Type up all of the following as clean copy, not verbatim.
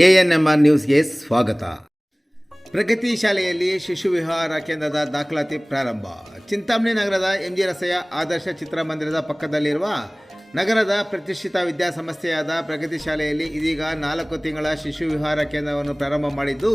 ANMR ನ್ಯೂಸ್ಗೆ ಸ್ವಾಗತ. ಪ್ರಗತಿ ಶಾಲೆಯಲ್ಲಿ ಶಿಶು ವಿಹಾರ ಕೇಂದ್ರದ ದಾಖಲಾತಿ ಪ್ರಾರಂಭ. ಚಿಂತಾಮಣಿ ನಗರದ MG ರಸ್ತೆಯ ಆದರ್ಶ ಚಿತ್ರಮಂದಿರದ ಪಕ್ಕದಲ್ಲಿರುವ ನಗರದ ಪ್ರತಿಷ್ಠಿತ ವಿದ್ಯಾಸಂಸ್ಥೆಯಾದ ಪ್ರಗತಿ ಶಾಲೆಯಲ್ಲಿ ಇದೀಗ 4 ತಿಂಗಳ ಶಿಶು ವಿಹಾರ ಕೇಂದ್ರವನ್ನು ಪ್ರಾರಂಭ ಮಾಡಿದ್ದು,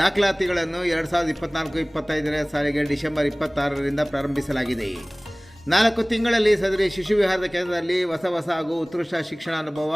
ದಾಖಲಾತಿಗಳನ್ನು 2024-25ನೇ ಸಾಲಿಗೆ ಡಿಸೆಂಬರ್ 26ರಿಂದ ಪ್ರಾರಂಭಿಸಲಾಗಿದೆ. 4 ತಿಂಗಳಲ್ಲಿ ಸದರಿ ಶಿಶು ವಿಹಾರದ ಕೇಂದ್ರದಲ್ಲಿ ಹೊಸ ಹಾಗೂ ಉತ್ಕೃಷ್ಟ ಶಿಕ್ಷಣ ಅನುಭವ,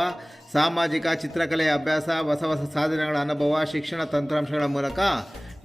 ಸಾಮಾಜಿಕ ಚಿತ್ರಕಲೆಯ ಅಭ್ಯಾಸ, ಹೊಸ ಸಾಧನೆಗಳ ಅನುಭವ, ಶಿಕ್ಷಣ ತಂತ್ರಾಂಶಗಳ ಮೂಲಕ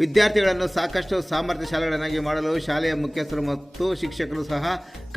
ವಿದ್ಯಾರ್ಥಿಗಳನ್ನು ಸಾಕಷ್ಟು ಸಾಮರ್ಥ್ಯಶಾಲಿಗಳನ್ನಾಗಿ ಮಾಡಲು ಶಾಲೆಯ ಮುಖ್ಯಸ್ಥರು ಮತ್ತು ಶಿಕ್ಷಕರು ಸಹ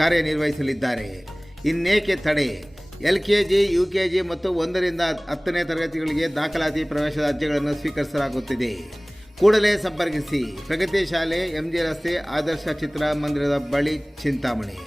ಕಾರ್ಯನಿರ್ವಹಿಸಲಿದ್ದಾರೆ. ಇನ್ನೇಕೆ ತಡೆ? LKG, UKG ಮತ್ತು 1ರಿಂದ 10ನೇ ತರಗತಿಗಳಿಗೆ ದಾಖಲಾತಿ ಪ್ರವೇಶದ ಅರ್ಜಿಗಳನ್ನು ಸ್ವೀಕರಿಸಲಾಗುತ್ತಿದೆ. ಕೂಡಲೇ ಸಂಪರ್ಕಿಸಿ. ಪ್ರಗತಿ ಶಾಲೆ, MG ರಸ್ತೆ, ಆದರ್ಶ ಚಿತ್ರಮಂದಿರದ ಬಳಿ, ಚಿಂತಾಮಣಿ.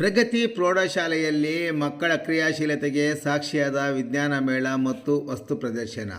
ಪ್ರಗತಿ ಪ್ರೌಢಶಾಲೆಯಲ್ಲಿ ಮಕ್ಕಳ ಕ್ರಿಯಾಶೀಲತೆಗೆ ಸಾಕ್ಷಿಯಾದ ವಿಜ್ಞಾನ ಮೇಳ ಮತ್ತು ವಸ್ತು ಪ್ರದರ್ಶನ.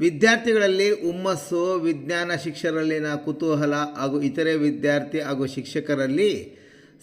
ವಿದ್ಯಾರ್ಥಿಗಳಲ್ಲಿ ಹುಮ್ಮಸ್ಸು, ವಿಜ್ಞಾನ ಶಿಕ್ಷಕರಲ್ಲಿನ ಕುತೂಹಲ ಹಾಗೂ ಇತರೆ ವಿದ್ಯಾರ್ಥಿ ಹಾಗೂ ಶಿಕ್ಷಕರಲ್ಲಿ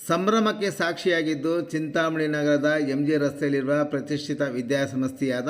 ಸಂಭ್ರಮಕ್ಕೆ ಸಾಕ್ಷಿಯಾಗಿದ್ದು, ಚಿಂತಾಮಣಿ ನಗರದ MG ರಸ್ತೆಯಲ್ಲಿರುವ ಪ್ರತಿಷ್ಠಿತ ವಿದ್ಯಾಸಂಸ್ಥೆಯಾದ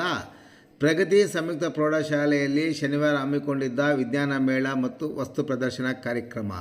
ಪ್ರಗತಿ ಸಂಯುಕ್ತ ಪ್ರೌಢಶಾಲೆಯಲ್ಲಿ ಶನಿವಾರ ಹಮ್ಮಿಕೊಂಡಿದ್ದ ವಿಜ್ಞಾನ ಮೇಳ ಮತ್ತು ವಸ್ತು ಪ್ರದರ್ಶನ ಕಾರ್ಯಕ್ರಮ.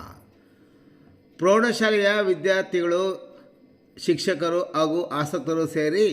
ಪ್ರೌಢಶಾಲೆಯ ವಿದ್ಯಾರ್ಥಿಗಳು, ಶಿಕ್ಷಕರು ಹಾಗೂ ಆಸಕ್ತರು ಸೇರಿ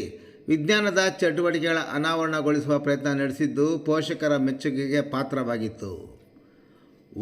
ವಿಜ್ಞಾನದ ಚಟುವಟಿಕೆಗಳ ಅನಾವರಣಗೊಳಿಸುವ ಪ್ರಯತ್ನ ನಡೆಸಿದ್ದು, ಪೋಷಕರ ಮೆಚ್ಚುಗೆಗೆ ಪಾತ್ರವಾಗಿತ್ತು.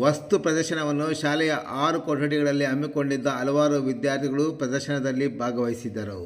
ವಸ್ತು ಪ್ರದರ್ಶನವನ್ನು ಶಾಲೆಯ 6 ಕೊಠಡಿಗಳಲ್ಲಿ ಹಮ್ಮಿಕೊಂಡಿದ್ದ ಹಲವಾರು ವಿದ್ಯಾರ್ಥಿಗಳು ಪ್ರದರ್ಶನದಲ್ಲಿ ಭಾಗವಹಿಸಿದ್ದರು.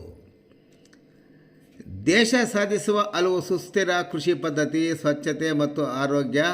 ದೇಶ ಸಾಧಿಸುವ ಹಲವು ಸುಸ್ಥಿರ ಕೃಷಿ ಪದ್ಧತಿ, ಸ್ವಚ್ಛತೆ ಮತ್ತು ಆರೋಗ್ಯ,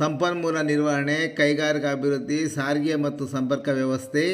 ಸಂಪನ್ಮೂಲ ನಿರ್ವಹಣೆ, ಕೈಗಾರಿಕಾ ಅಭಿವೃದ್ಧಿ, ಸಾರಿಗೆ ಮತ್ತು ಸಂಪರ್ಕ ವ್ಯವಸ್ಥೆ,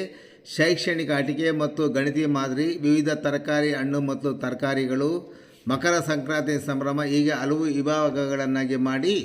ಶೈಕ್ಷಣಿಕ ಆಟಿಕೆ ಮತ್ತು ಗಣಿತ ಮಾದರಿ, ವಿವಿಧ ತರಕಾರಿ, ಹಣ್ಣು ಮತ್ತು ತರಕಾರಿಗಳು, ಮಕರ ಸಂಕ್ರಾಂತಿ ಸಂಭ್ರಮ ಹೀಗೆ ಹಲವು ವಿಭಾಗಗಳನ್ನಾಗಿ ಮಾಡಿ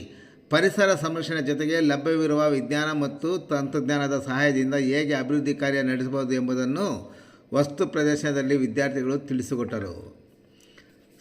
ಪರಿಸರ ಸಂರಕ್ಷಣೆ ಜೊತೆಗೆ ಲಭ್ಯವಿರುವ ವಿಜ್ಞಾನ ಮತ್ತು ತಂತ್ರಜ್ಞಾನದ ಸಹಾಯದಿಂದ ಹೇಗೆ ಅಭಿವೃದ್ಧಿ ಕಾರ್ಯ ನಡೆಸಬಹುದು ಎಂಬುದನ್ನು ವಸ್ತು ಪ್ರದರ್ಶನದಲ್ಲಿ ವಿದ್ಯಾರ್ಥಿಗಳು ತಿಳಿಸಿಕೊಟ್ಟರು.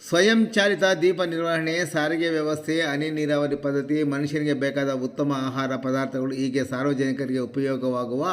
ಸ್ವಯಂ ಚಾಲಿತ ದೀಪ ನಿರ್ವಹಣೆ, ಸಾರಿಗೆ ವ್ಯವಸ್ಥೆ, ಹನಿ ನೀರಾವರಿ ಪದ್ಧತಿ, ಮನುಷ್ಯನಿಗೆ ಬೇಕಾದ ಉತ್ತಮ ಆಹಾರ ಪದಾರ್ಥಗಳು ಹೀಗೆ ಸಾರ್ವಜನಿಕರಿಗೆ ಉಪಯೋಗವಾಗುವ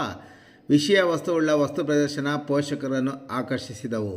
ವಿಷಯ ವಸ್ತುವುಳ್ಳ ವಸ್ತು ಪ್ರದರ್ಶನ ಪೋಷಕರನ್ನು ಆಕರ್ಷಿಸಿದವು.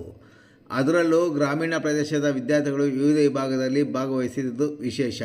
ಅದರಲ್ಲೂ ಗ್ರಾಮೀಣ ಪ್ರದೇಶದ ವಿದ್ಯಾರ್ಥಿಗಳು ವಿವಿಧ ವಿಭಾಗದಲ್ಲಿ ಭಾಗವಹಿಸಿದ್ದು ವಿಶೇಷ.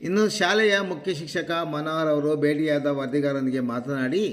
ಇನ್ನು ಶಾಲೆಯ ಮುಖ್ಯ ಶಿಕ್ಷಕ ಮನೋಹರ್ ಅವರು ಭೇಟಿಯಾದ ವರದಿಗಾರರೊಂದಿಗೆ ಮಾತನಾಡಿ,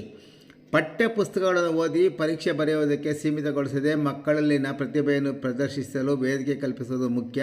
ಪಠ್ಯ ಪುಸ್ತಕಗಳನ್ನು ಓದಿ ಪರೀಕ್ಷೆ ಬರೆಯುವುದಕ್ಕೆ ಸೀಮಿತಗೊಳಿಸದೆ ಮಕ್ಕಳಲ್ಲಿನ ಪ್ರತಿಭೆಯನ್ನು ಪ್ರದರ್ಶಿಸಲು ವೇದಿಕೆ ಕಲ್ಪಿಸುವುದು ಮುಖ್ಯ.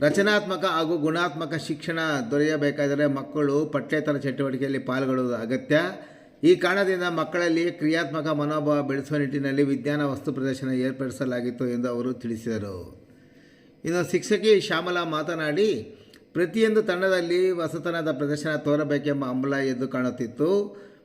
ರಚನಾತ್ಮಕ ಹಾಗೂ ಗುಣಾತ್ಮಕ ಶಿಕ್ಷಣ ದೊರೆಯಬೇಕಾದರೆ ಮಕ್ಕಳು ಪಠ್ಯೇತರ ಚಟುವಟಿಕೆಯಲ್ಲಿ ಪಾಲ್ಗೊಳ್ಳುವುದು ಅಗತ್ಯ. ಈ ಕಾರಣದಿಂದ ಮಕ್ಕಳಲ್ಲಿ ಕ್ರಿಯಾತ್ಮಕ ಮನೋಭಾವ ಬೆಳೆಸುವ ನಿಟ್ಟಿನಲ್ಲಿ ವಿಜ್ಞಾನ ವಸ್ತು ಪ್ರದರ್ಶನ ಏರ್ಪಡಿಸಲಾಗಿತ್ತು ಎಂದು ಅವರು ತಿಳಿಸಿದರು. ಇನ್ನು ಶಿಕ್ಷಕಿ ಶ್ಯಾಮಲಾ ಮಾತನಾಡಿ, ಪ್ರತಿಯೊಂದು ತಂಡದಲ್ಲಿ ಹೊಸತನದ ಪ್ರದರ್ಶನ ತೋರಬೇಕೆಂಬ ಹಂಬಲ ಎದ್ದು ಕಾಣುತ್ತಿತ್ತು.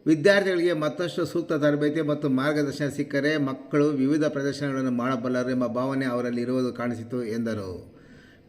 ವಿದ್ಯಾರ್ಥಿಗಳಿಗೆ ಮತ್ತಷ್ಟು ಸೂಕ್ತ ತರಬೇತಿ ಮತ್ತು ಮಾರ್ಗದರ್ಶನ ಸಿಕ್ಕರೆ ಮಕ್ಕಳು ವಿವಿಧ ಪ್ರದರ್ಶನಗಳನ್ನು ಮಾಡಬಲ್ಲರು ಎಂಬ ಭಾವನೆ ಅವರಲ್ಲಿ ಇರುವುದು ಕಾಣಿಸಿತು ಎಂದರು.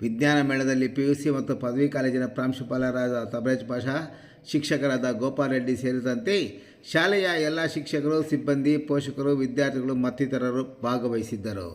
ವಿಜ್ಞಾನ ಮೇಳದಲ್ಲಿ PUC ಮತ್ತು ಪದವಿ ಕಾಲೇಜಿನ ಪ್ರಾಂಶುಪಾಲರಾದ ತಬರೇಜ್ ಪಾಷಾ, ಶಿಕ್ಷಕರಾದ ಗೋಪಾಲ್ ರೆಡ್ಡಿ ಸೇರಿದಂತೆ ಶಾಲೆಯ ಎಲ್ಲ ಶಿಕ್ಷಕರು, ಸಿಬ್ಬಂದಿ, ಪೋಷಕರು, ವಿದ್ಯಾರ್ಥಿಗಳು ಮತ್ತಿತರರು ಭಾಗವಹಿಸಿದ್ದರು.